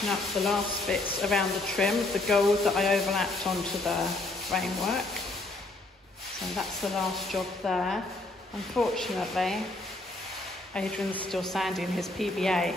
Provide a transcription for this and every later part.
touching up the last bits around the trim, the gold that I overlapped onto the framework. So that's the last job there. Unfortunately, Adrian's still sanding his PVA.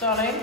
Darling?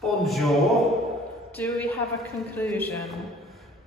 Bonjour. Do we have a conclusion?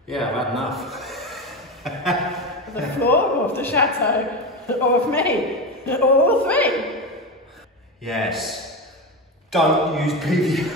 Yeah, I've had enough. Of the floor, or of the chateau, or of me, or all three? Yes. Don't use PVA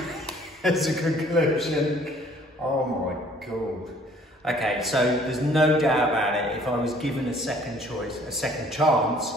as a conclusion. Oh my God. Okay, so there's no doubt about it. If I was given a second choice, a second chance,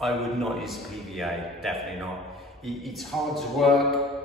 I would not use PVA. Definitely not. It's hard to work.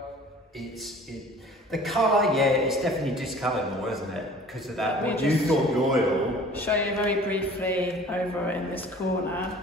The colour, yeah, it's definitely discoloured more, isn't it? Because of that. What you thought the oil. Show you very briefly over in this corner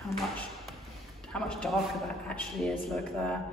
how much darker that actually is. Look there.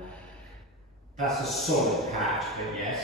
That's a solid patch, but yes.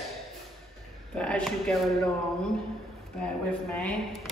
But as you go along, bear with me,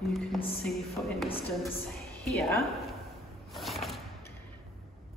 you can see, for instance, here,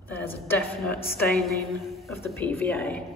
there's a definite staining of the PVA.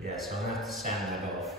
Yeah, so I'm going to have to sand that off.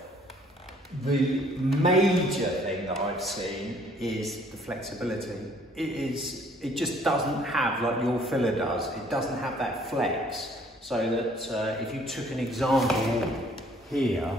The major thing that I've seen is the flexibility. It just doesn't have, like your filler does, it doesn't have that flex. So that if you took an example here,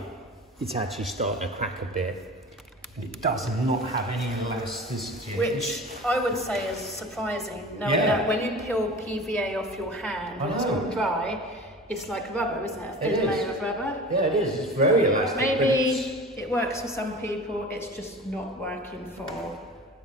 it's actually starting to crack a bit. And it does not have any elasticity. Which I would say is surprising, knowing that when you peel PVA off your hand and it's all dry, it's like rubber, isn't it? A thin layer of rubber. Yeah, it is. It's very elastic. Maybe it works for some people, it's just not working for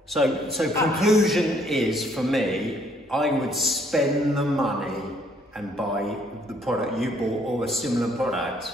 So conclusion is, for me, I would spend the money and buy the product you bought or a similar product,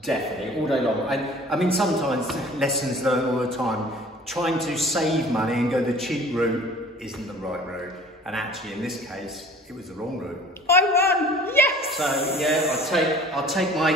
definitely, all day long. I mean, sometimes lessons learned all the time, trying to save money and go the cheap route isn't the right route. And actually, in this case, it was the wrong route. I won, yes! So yeah, I'll take my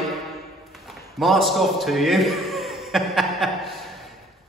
mask off to you.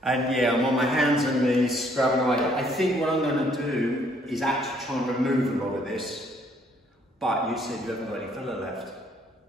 And yeah, I'm on my hands and knees scrubbing away. I think what I'm going to do is actually try and remove a lot of this. But you said you haven't got any filler left.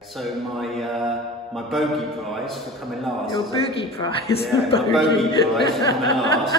So my bogey prize for coming last. Your boogie prize. Yeah, my bogey prize for coming last.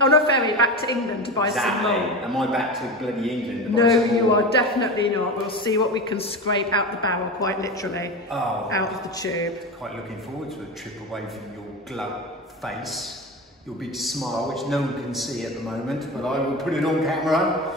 On a ferry back to England to buy some more. Am I back to bloody England? No, you are definitely not. We'll see what we can scrape out the barrel, quite literally, out of the tube. Quite looking forward to a trip away from your glove face, your big smile, which no one can see at the moment, but I will put it on camera.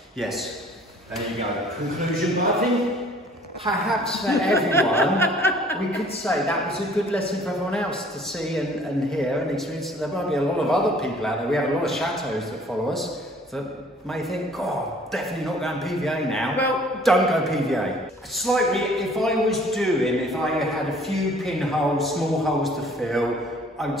Yes, there you go. Conclusion, but I think perhaps for everyone, we could say that was a good lesson for everyone else to see and hear and experience. There might be a lot of other people out there. We have a lot of chateaus that follow us that may think, God, definitely not going PVA now. Well, don't go PVA. Slightly, if I had a few pinholes, small holes to fill, I would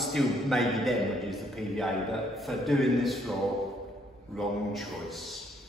still maybe then would use the PVA, but for doing this floor, wrong choice.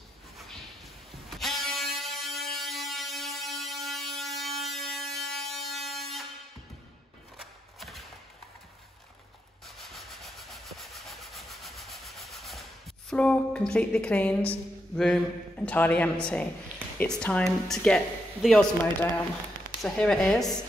Floor completely cleaned, room entirely empty. It's time to get the Osmo down. So here it is.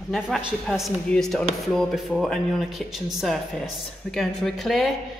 I've never actually personally used it on a floor before, only on a kitchen surface. We're going for a clear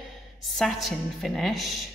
satin finish,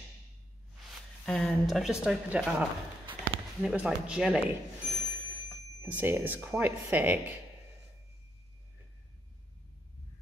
and I've just opened it up and it was like jelly. You can see it's quite thick,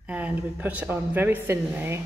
and we put it on very thinly.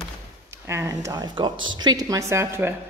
And I've treated myself to a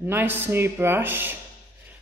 nice new brush.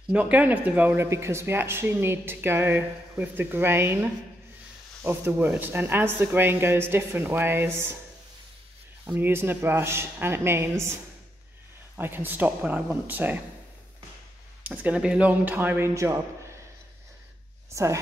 Not going with the roller because we actually need to go with the grain of the wood. And as the grain goes different ways, I'm using a brush, and it means I can stop when I want to. It's going to be a long, tiring job. So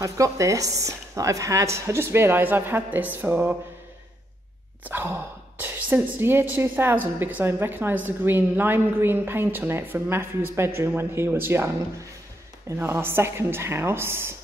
I've got this that I've had, I just realised I've had this for, since the year 2000, because I recognised the lime green paint on it from Matthew's bedroom when he was young in our second house.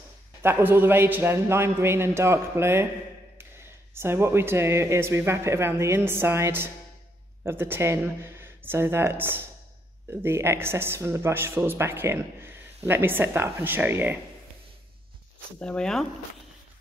That was all the rage then, lime green and dark blue. So what we do is we wrap it around the inside of the tin so that the excess from the brush falls back in. Let me set that up and show you. So there we are.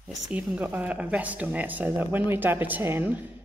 It's even got a rest on it so that when we dab it in,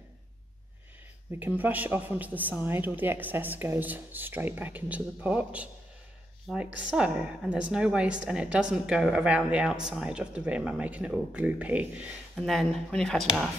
we can brush it off onto the side. All the excess goes straight back into the pot, like so. And there's no waste, and it doesn't go around the outside of the rim. I'm making it all gloopy. And then when you've had enough,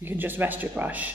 you can just rest your brush.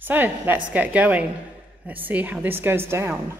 So let's get going. Let's see how this goes down.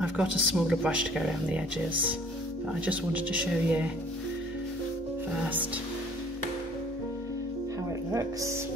I've got a smaller brush to go around the edges, but I just wanted to show you first how it looks.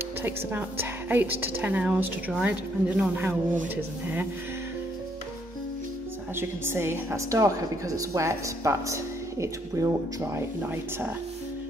It takes about 8 to 10 hours to dry, depending on how warm it is in here. So as you can see, that's darker because it's wet, but it will dry lighter.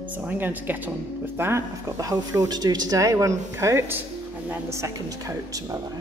So I'm going to get on with that. I've got the whole floor to do today, one coat, and then the second coat tomorrow.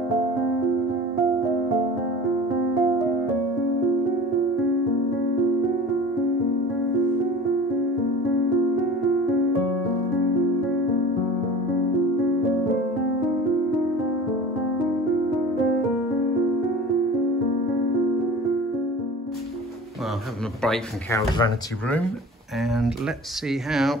Well, I'm having a break from Carol's vanity room, and let's see how...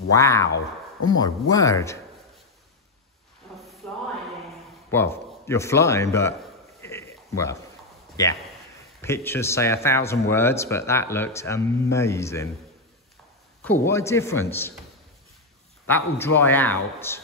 Wow! Oh my word! I'm flying. Well, you're flying, but... Well, yeah. Pictures say 1,000 words, but that looks amazing. Cool, what a difference. That will dry out.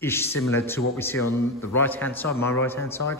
Ish similar to what we see on the right-hand side, my right-hand side.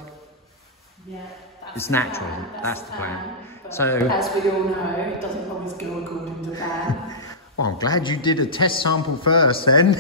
Yeah. It's natural, that's the plan. So, as we all know, it doesn't always go according to plan. Well, I'm glad you did a test sample first then.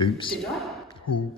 Oops. Did I? Ooh.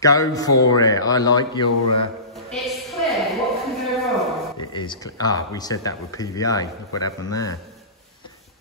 Go for it. I like your... It's clear. What can go wrong? It is clear. Ah, we said that with PVA. Look what happened there.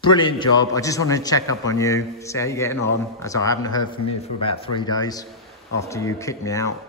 Brilliant job. I just wanted to check up on you, see how you're getting on, as I haven't heard from you for about 3 days after you kicked me out.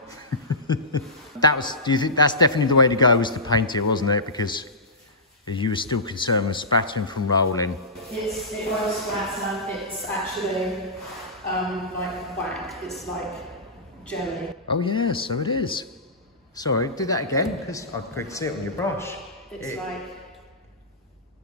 Do you think that's definitely the way to go, was to paint it, wasn't it? Because you were still concerned with spattering from rolling. It won't splatter. It's actually like whack. It's like jelly. Oh yeah, so it is. Sorry, do that again, because I could see it on your brush. It's like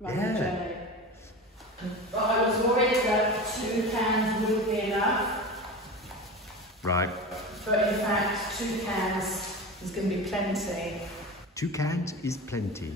yeah. jelly. But I was worried that 2 cans wouldn't be enough. Right. But in fact, 2 cans is going to be plenty. 2 cans is plenty.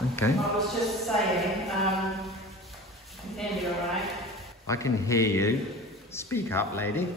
Okay. I was just saying, you can hear me all right? I can hear you. Speak up, lady.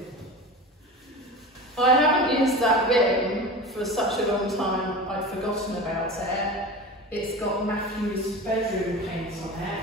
I haven't used that rim for such a long time, I'd forgotten about it. It's got Matthew's bedroom paint on it.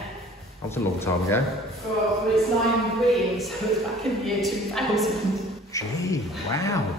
That was a long time ago. For its 9 green, so it's back in the year 2000. Gee, wow.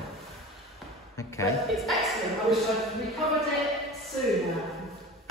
Okay. But it's excellent. I wish I'd recovered it sooner.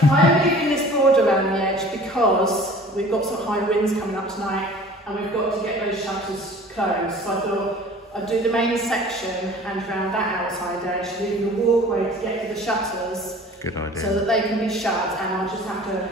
I'm leaving this border around the edge because we've got some high winds coming up tonight and we've got to get those shutters closed. So I thought I'd do the main section and round that outside edge, leaving the walkway to get to the shutters. Good idea. So that they can be shut, and I'll just have to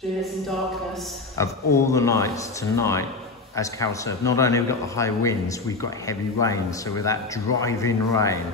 do this in darkness. Of all the nights, tonight, as Carol said, not only have we got the high winds, we've got heavy rain. So with that driving rain,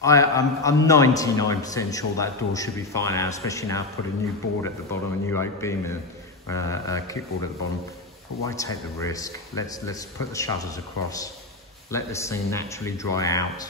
I'm 99% sure that door should be fine now, especially now I've put a new board at the bottom, a new oak beam and a kickboard at the bottom. But why take the risk? Let's put the shutters across, let this thing naturally dry out,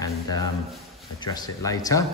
and address it later.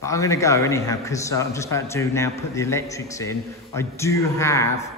But I'm going to go anyhow, because I'm just about to now put the electrics in. I do have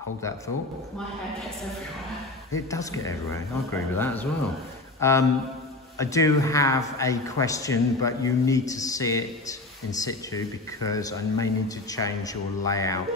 hold that thought. My hair gets everywhere. It does get everywhere. I agree with that as well. I do have a question, but you need to see it in situ because I may need to change your layout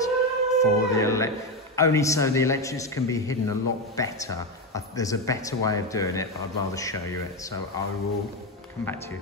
for the only so the electrics can be hidden a lot better. There's a better way of doing it, but I'd rather show you it. So I will come back to you.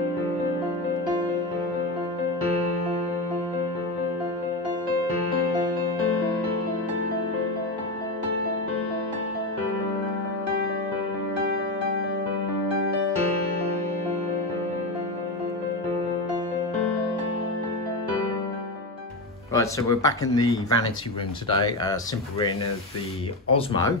Right, so we're back in the vanity room today. Simple in the Osmo.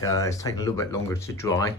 It's taken a little bit longer to dry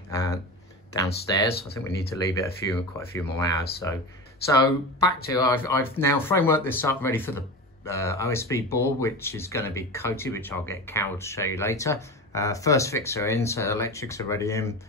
downstairs. I think we need to leave it quite a few more hours. So back to, I've now frameworked this up ready for the OSB board, which is going to be coated, which I'll get Carol to show you later. First fixer in, so electrics are ready in.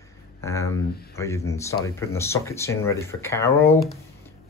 I even started putting the sockets in ready for Carol.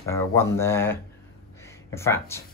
One there. In fact,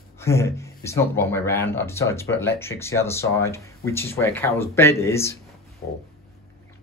it's not the one way around. I decided to put electrics the other side, which is where Carol's bed is, or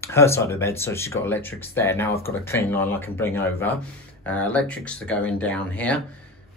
her side of the bed, so she's got electrics there. Now I've got a clean line I can bring over. Electrics to go in down here.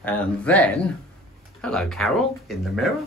And then, hello Carol, in the mirror.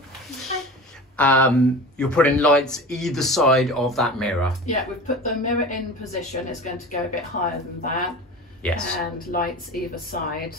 You're putting lights either side of that mirror. Yeah, we've put the mirror in position. It's going to go a bit higher than that. Yes. And lights either side.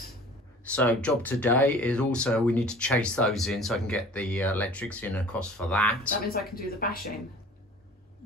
So job today is also we need to chase those in so I can get the electrics in across for that. That means I can do the bashing.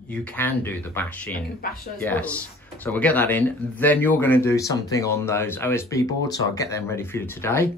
You can do the bashing. I can bash those yes. walls. So we'll get that in. Then you're going to do something on those OSB boards, so I'll get them ready for you today.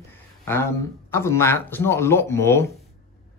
Other than that, there's not a lot more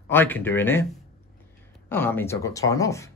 I can do in here. Oh, that means I've got time off.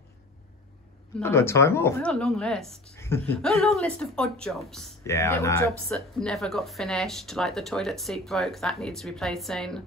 No, I've got time off. I've got a long list. I've got a long list of odd jobs. Yeah, little I know. jobs that never got finished, like the toilet seat broke, that needs replacing.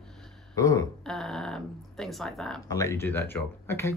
Oh. Things like that. I'll let you do that job. Okay.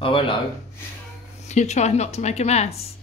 Oh, hello. You're trying not to make a mess.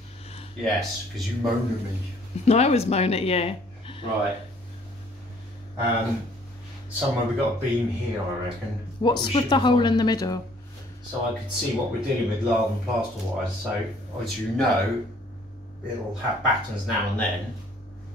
Yes, because you moan at me. No, I was moaning at you. Right. Somewhere we got a beam here, I reckon. What's with the hole in the middle? So I could see what we're dealing with lard and plaster wise. So as you know, it'll have battens now and then.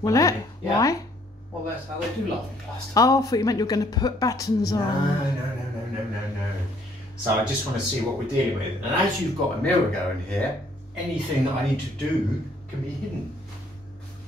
Will it? Yeah. Why? Well, that's how they do lard and plaster. Oh, I thought you meant you were going to put battens on. No. So I just want to see what we're dealing with. And as you've got a mirror going here, anything that I need to do can be hidden.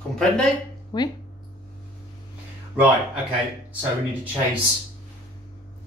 Comprende? Oui. Right, okay, so we need to chase,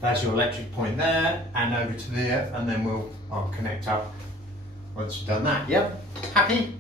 that's your electric point there, and over to there, and then I'll connect up once you've done that. Yep, happy?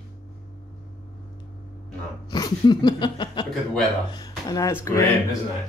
No. Look at the weather. I know, it's grim. Isn't it?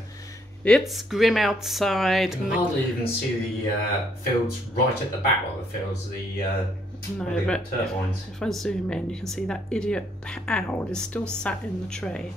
It's grim outside. You can hardly even see the fields right at the back of the fields, the turbines. If I zoom in, you can see that idiot owl is still sat in the tree.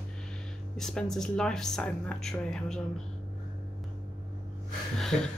He spends his life sat in that tree. Hold on.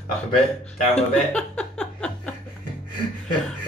Up a bit, down a bit.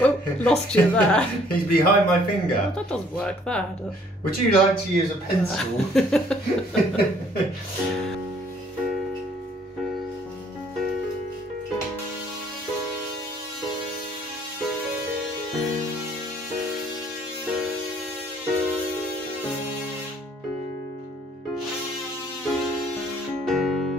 Oh, lost you there. He's behind my finger. Well, that doesn't work there. Would you like to use a pencil?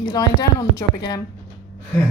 You lying down on the job again?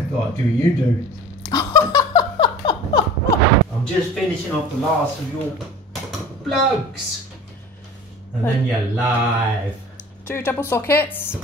What do you do? I'm just finishing off the last of your plugs. And then you're live. 2 double sockets.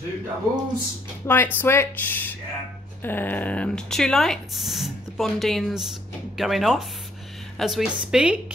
2 doubles. Light switch. Yeah. And 2 lights. The bonding's going off as we speak.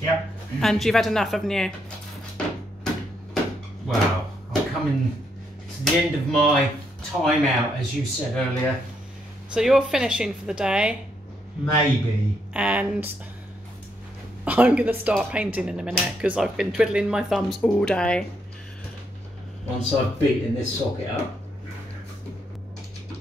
Yep. And you've had enough, haven't you? Well, I'm coming to the end of my time out, as you said earlier. So you're finishing for the day. Maybe. And I'm going to start painting in a minute because I've been twiddling my thumbs all day. Once I've beaten this socket up.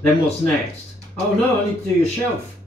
Then what's next? Oh no, I need to do your shelf.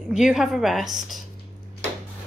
You have a rest.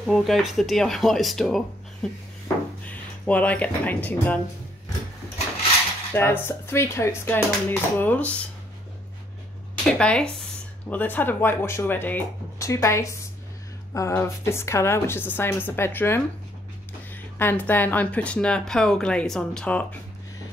We'll go to the DIY store while I get the painting done. There's 3 coats going on these walls. 2 base. Well, it's had a whitewash already. 2 base of this colour, which is the same as the bedroom. And then I'm putting a pearl glaze on top,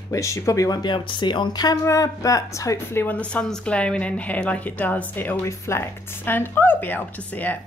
which you probably won't be able to see on camera, but hopefully when the sun's glaring in here like it does, it'll reflect and I'll be able to see it.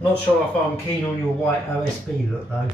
Not sure if I'm keen on your white OSB look though.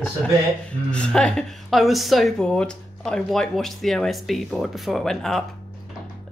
It's a bit... So, I was so bored, I whitewashed the OSB board before it went up.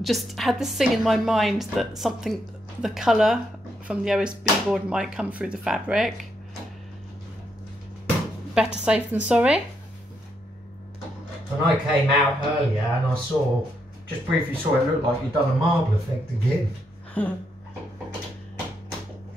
Just had this thing in my mind that something, the colour from the OSB board might come through the fabric. Better safe than sorry. When I came out earlier and I saw, just briefly saw it looked like you'd done a marble effect again. But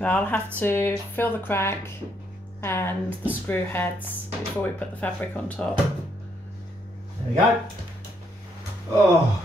I'll have to fill the crack and the screw heads before we put the fabric on top. There we go. Oh,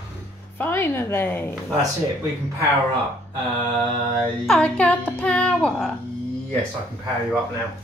finally. That's it, we can power up. I got the power. Yes, I can power you up now.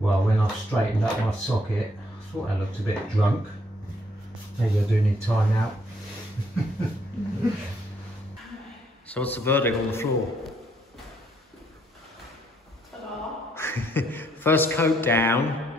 Well, when I've straightened up my socket, I thought I looked a bit drunk. Maybe I do need time out. So what's the verdict on the floor? First coat down.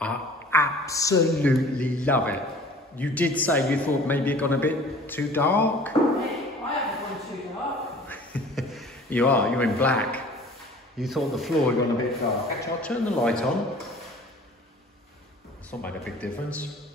I absolutely love it. You did say you thought maybe it got a bit too dark. I haven't gone too dark. You are, you're in black. You thought the floor had gone a bit dark. Actually, I'll turn the light on. It's not made a big difference.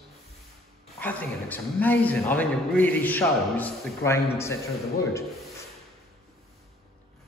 I think it looks amazing. I think it really shows the grain, etc. of the wood.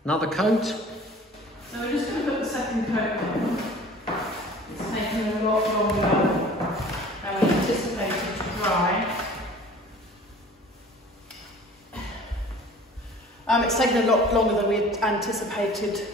Another coat. So we're just going to put the second coat on. It's taking a lot longer than we anticipated to dry. It's taken a lot longer than we had anticipated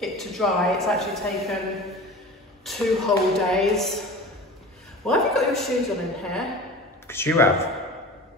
it to dry. It's actually taken 2 whole days. Why have you got your shoes on in here? Because you have.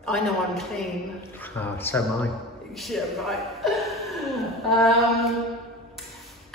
I know I'm clean. Ah, so am I. Yeah, right.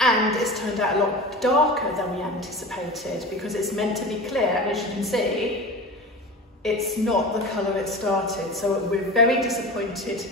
And it's turned out a lot darker than we anticipated because it's meant to be clear, and as you can see, it's not the colour it started. So we're very disappointed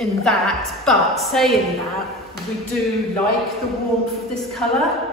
in that, but saying that, we do like the warmth of this colour.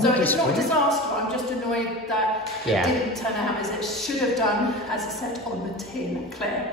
So it's not a disaster, I'm just annoyed that it didn't turn out as it should have done, as it said on the tin, clear.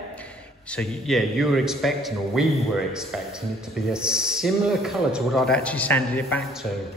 So yeah, you were expecting, or we were expecting it to be a similar colour to what I'd actually sanded it back to.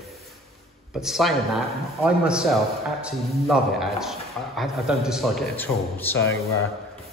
But saying that, I myself absolutely love it. I don't dislike it at all. So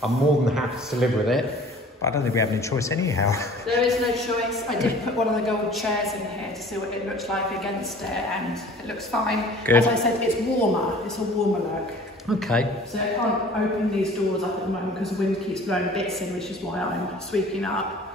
I'm more than happy to live with it. But I don't think we have any choice anyhow. There is no choice. I did put one of the gold chairs in here to see what it looks like against it, and it looks fine. Good. As I said, it's warmer. It's a warmer look. Okay. So I can't open these doors up at the moment because the wind keeps blowing bits in, which is why I'm sweeping up.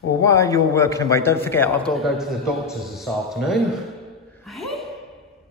Well, while you're working away, don't forget I've got to go to the doctor's this afternoon. Hey?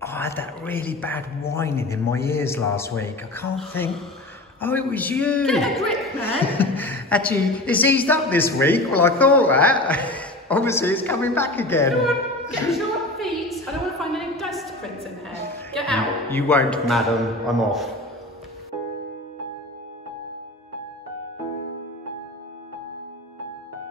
I had that really bad whining in my ears last week. I can't think. Oh, it was you. Get a grip, man. Actually, it's eased up this week. Well, I thought that. Obviously, it's coming back again. Come on, get your feet. I don't want to find any dust prints in here. Get out. You won't, madam. I'm off.